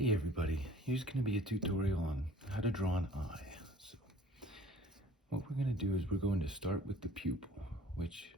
Hey everybody, here's going to be a tutorial on how to draw an eye. So what we're going to do is we're going to start with the pupil, which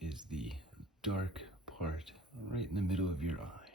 is the dark part right in the middle of your eye.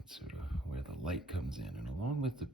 It's sort of where the light comes in, and along with the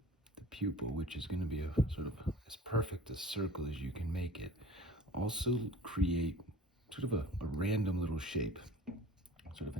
pupil, which is going to be a sort of as perfect a circle as you can make it, also create sort of a random little shape, sort of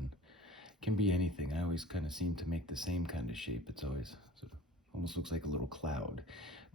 can be anything. I always kind of seem to make the same kind of shape. It's always sort of almost looks like a little cloud.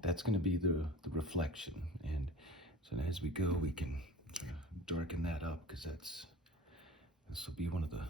That's going to be the reflection. And so as we go, we can sort of darken that up because this will be one of the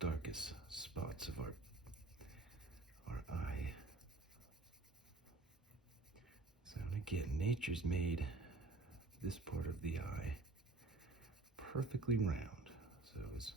darkest spots of our eye. So again, nature's made this part of the eye perfectly round. So as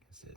I said,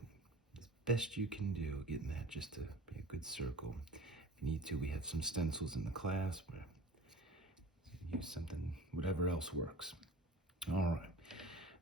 as best you can do, getting that just to be a good circle. If you need to, we have some stencils in the class where you can use something, whatever else works. All right.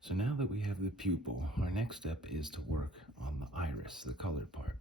So now that we have the pupil, our next step is to work on the iris, the colored part.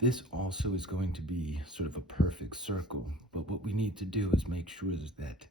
This also is going to be sort of a perfect circle, but what we need to do is make sure that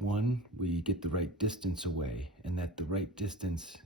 one, we get the right distance away, and that the right distance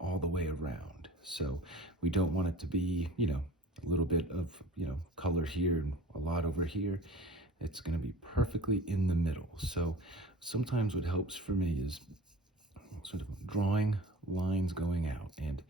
all the way around. So we don't want it to be, a little bit of, color here and a lot over here. It's going to be perfectly in the middle. So sometimes what helps for me is sort of drawing lines going out, and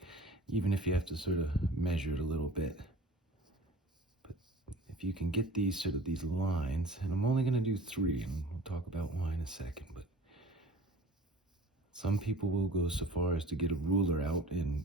even if you have to sort of measure it a little bit, but if you can get these lines, and I'm only going to do 3, and we'll talk about why in a second, but some people will go so far as to get a ruler out and,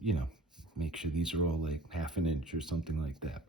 make sure these are all like ½ an inch or something like that.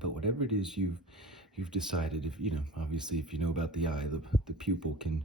But whatever it is you've decided, if obviously if you know about the eye, the pupil can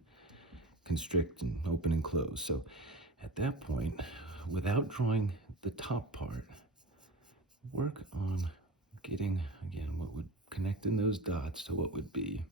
constrict and open and close. So at that point, without drawing the top part, work on getting, again, what would connect in those dots to what would be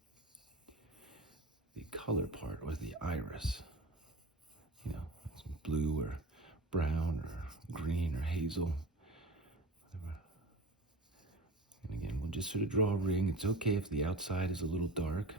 the color part, or the iris. It's blue or brown or green or hazel, whatever. And again, we'll just sort of draw a ring. It's okay if the outside is a little dark.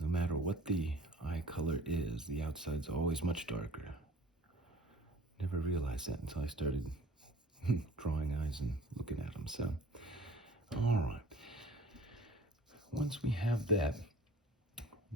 No matter what the eye color is, the outside's always much darker. Never realized that until I started drawing eyes and looking at them. So, all right. Once we have that,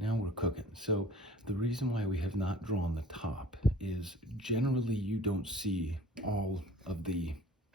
now we're cooking. So the reason why we have not drawn the top is generally you don't see all of the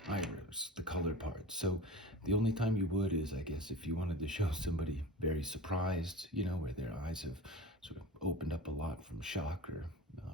iris, the colored parts. So the only time you would is, I guess, if you wanted to show somebody very surprised, where their eyes have sort of opened up a lot from shock or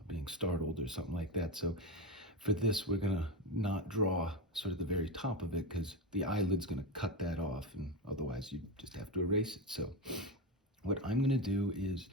being startled or something like that. So for this, we're going to not draw sort of the very top of it because the eyelid's going to cut that off, and otherwise you just have to erase it. So what I'm going to do is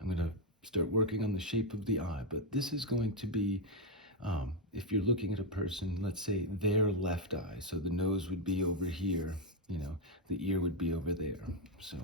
I'm going to start working on the shape of the eye, but this is going to be, if you're looking at a person, let's say their left eye, so the nose would be over here, the ear would be over there. So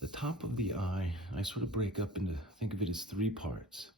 the top of the eye, I sort of break up into, think of it as 3 parts.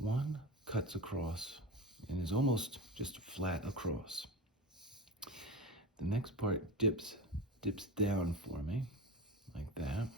One cuts across and is almost just flat across. The next part dips down for me, like that.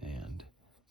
And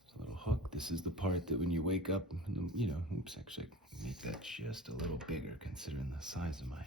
it's a little hook. This is the part that when you wake up, oops, actually make that just a little bigger considering the size of my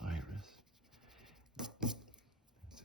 iris. It's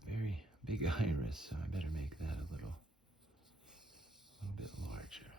a very big iris, so I better make that a little bit larger.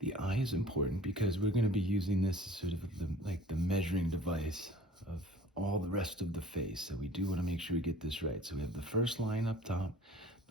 The eye is important because we're going to be using this as sort of the measuring device of all the rest of the face. So we do want to make sure we get this right. So we have the first line up top,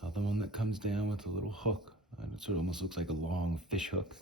another one that comes down with a little hook. It sort of almost looks like a long fish hook.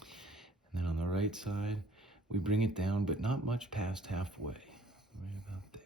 And then on the right side, we bring it down, but not much past halfway, right about there.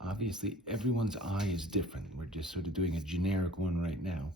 Obviously, everyone's eye is different. We're just sort of doing a generic one right now.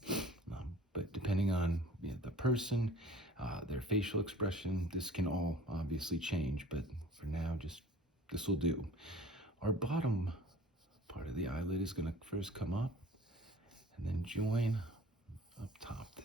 But depending on the person, their facial expression, this can all obviously change. But for now, just this will do. Our bottom part of the eyelid is going to first come up and then join up top there.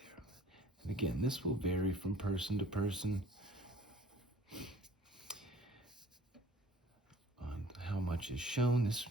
And again, this will vary from person to person on how much is shown. This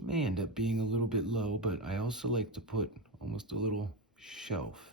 may end up being a little bit low, but I also like to put almost a little shelf.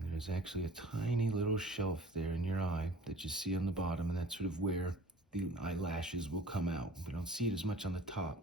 And there's actually a tiny little shelf there in your eye that you see on the bottom, and that's sort of where the eyelashes will come out. We don't see it as much on the top,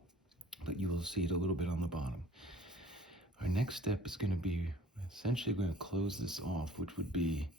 but you will see it a little bit on the bottom. Our next step is going to be essentially going to close this off, which would be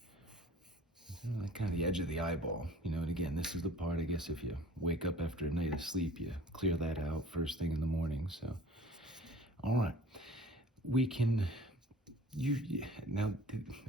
kind of the edge of the eyeball. And again, this is the part, I guess, if you wake up after a night of sleep, you clear that out first thing in the morning. So, all right, we can. Now,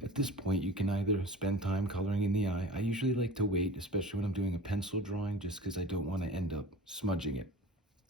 at this point, you can either spend time coloring in the eye. I usually like to wait, especially when I'm doing a pencil drawing, just because I don't want to end up smudging it.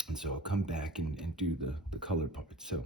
And so I'll come back and do the color part. So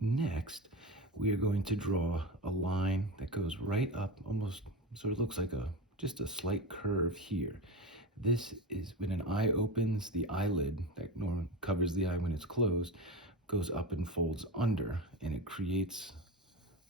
next, we are going to draw a line that goes right up, almost sort of looks like just a slight curve here. This is when an eye opens, the eyelid that normally covers the eye when it's closed goes up and folds under, and it creates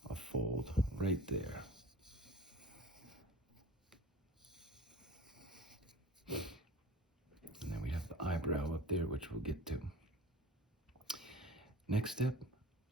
a fold right there. And then we have the eyebrow up there, which we'll get to. Next step,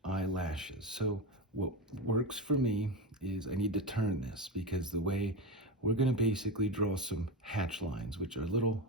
eyelashes. So what works for me is I need to turn this, because the way we're going to basically draw some hatch lines, which are little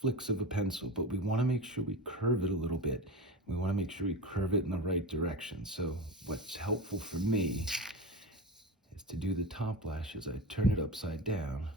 flicks of a pencil, but we want to make sure we curve it a little bit. We want to make sure we curve it in the right direction. So what's helpful for me is to do the top lashes. I turn it upside down.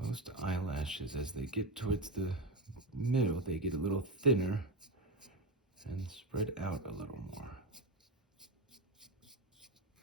Most eyelashes, as they get towards the middle, they get a little thinner and spread out a little more.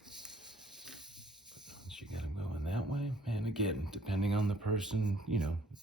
But once you get them going that way, and again, depending on the person,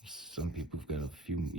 some people have got a few,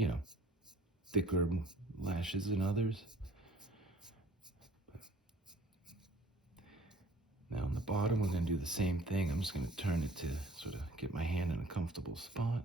thicker lashes than others. Now on the bottom, we're going to do the same thing. I'm just going to turn it to sort of get my hand in a comfortable spot.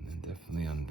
And then definitely on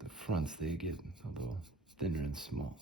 the fronts, they get a little thinner and smaller.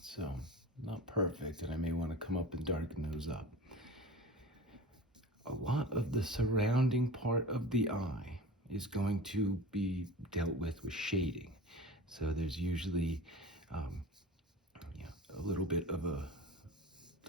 So, not perfect, and I may want to come up and darken those up. A lot of the surrounding part of the eye is going to be dealt with shading. So there's usually a little bit of a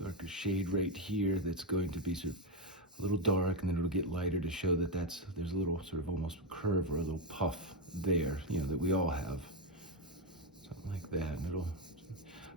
darker shade right here that's going to be sort of a little dark, and then it'll get lighter to show that there's a little sort of almost curve or a little puff there, that we all have. Something like that.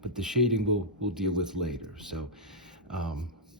But the shading we'll deal with later. So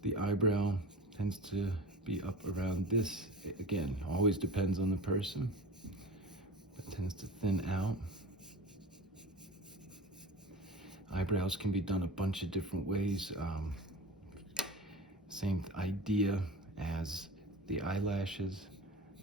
the eyebrow tends to be up around this. Again, always depends on the person, but tends to thin out. Eyebrows can be done a bunch of different ways. Same idea as the eyelashes,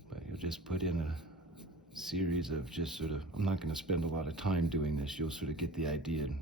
but you'll just put in a series of just sort of, I'm not going to spend a lot of time doing this. You'll sort of get the idea and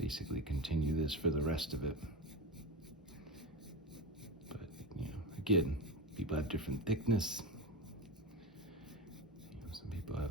basically continue this for the rest of it. But, again, people have different thickness. Some people have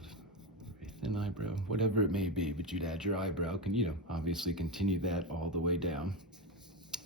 very thin eyebrow, whatever it may be, but you'd add your eyebrow, can, obviously continue that all the way down.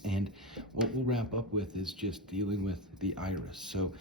And what we'll wrap up with is just dealing with the iris. So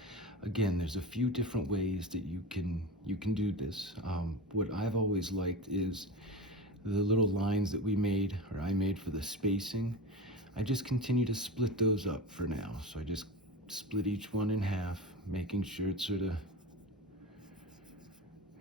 again, there's a few different ways that you can do this. What I've always liked is the little lines that I made for the spacing. I just continue to split those up for now. So I just split each one in half, making sure it's sort of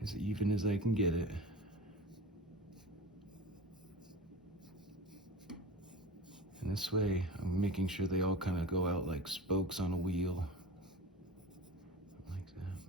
as even as I can get it. And this way, I'm making sure they all kind of go out like spokes on a wheel. Like that.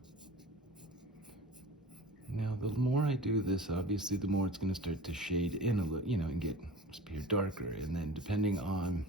Now, the more I do this, obviously, the more it's going to start to shade in a little, and get appear darker. And then depending on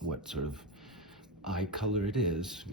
what sort of eye color it is,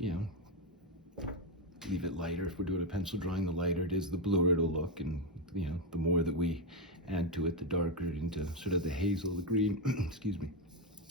leave it lighter. If we're doing a pencil drawing, the lighter it is, the bluer it'll look. And, the more that we add to it, the darker into sort of the hazel, the green, excuse me,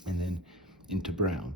and then into brown.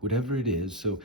Whatever it is, so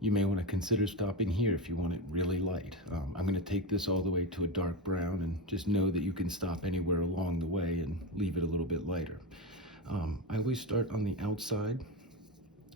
you may want to consider stopping here if you want it really light. I'm going to take this all the way to a dark brown, and just know that you can stop anywhere along the way and leave it a little bit lighter. I always start on the outside,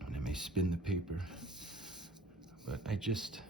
and I may spin the paper, but I just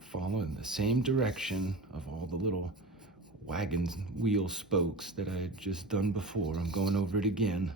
follow in the same direction of all the little wagon wheel spokes that I had just done before. I'm going over it again,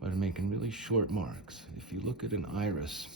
but I'm making really short marks. If you look at an iris,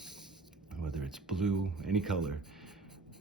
whether it's blue, any color,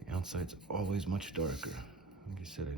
the outside's always much darker. Like I said, I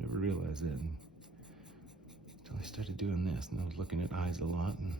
never realized that until I started doing this, and I was looking at eyes a lot and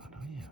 thought, oh yeah.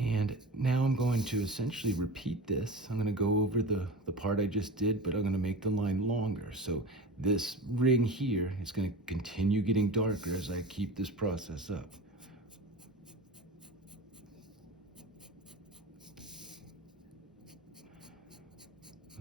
And now I'm going to essentially repeat this. I'm going to go over the part I just did, but I'm going to make the line longer. So this ring here is going to continue getting darker as I keep this process up.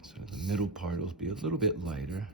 So the middle part will be a little bit lighter.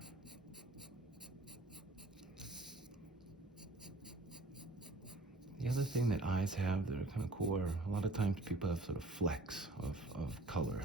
The other thing that eyes have that are kind of cool are a lot of times people have sort of flecks of color.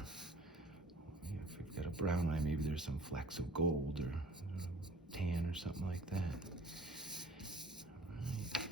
If you've got a brown eye, maybe there's some flecks of gold or tan or something like that. All right.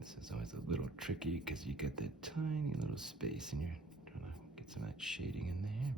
This is always a little tricky because you get that tiny little space and you're trying to get some of that shading in there.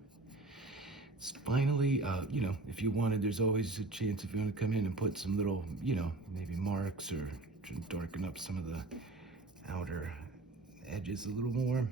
Finally, if you wanted, there's always a chance if you want to come in and put some little, maybe marks or darken up some of the outer edges a little more,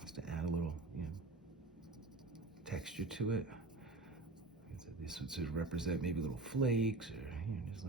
just to add a little, texture to it. This would sort of represent maybe little flakes or, just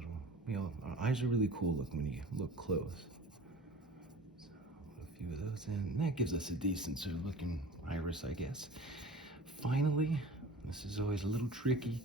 little, our eyes are really cool looking when you look close. So put a few of those in, and that gives us a decent sort of looking iris, I guess. Finally, this is always a little tricky,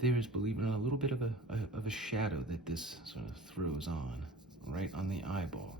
there is, believe it or not, a little bit of a shadow that this sort of throws on, right on the eyeball.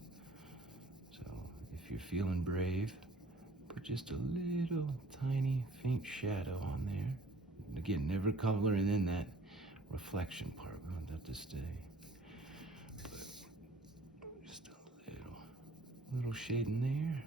So if you're feeling brave, put just a little tiny faint shadow on there. And again, never coloring in that reflection part. We want that to stay. But just a little shade in there.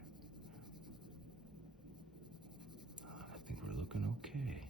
I think we're looking okay.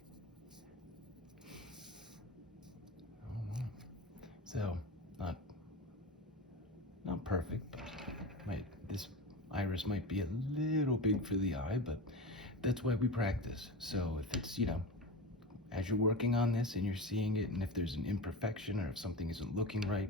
So, not perfect, but this iris might be a little big for the eye, but that's why we practice. So if it's, as you're working on this and you're seeing it, and if there's an imperfection or if something isn't looking right,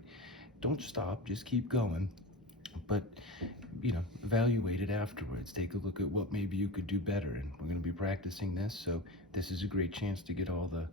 don't stop, just keep going. But, evaluate it afterwards. Take a look at what maybe you could do better. And we're going to be practicing this, so this is a great chance to get all the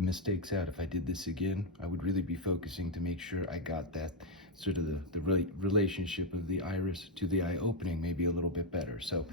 mistakes out. If I did this again, I would really be focusing to make sure I got that sort of the relationship of the iris to the eye opening maybe a little bit better. So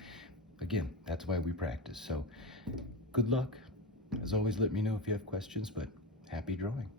again, that's why we practice. So good luck. As always, let me know if you have questions, but happy drawing.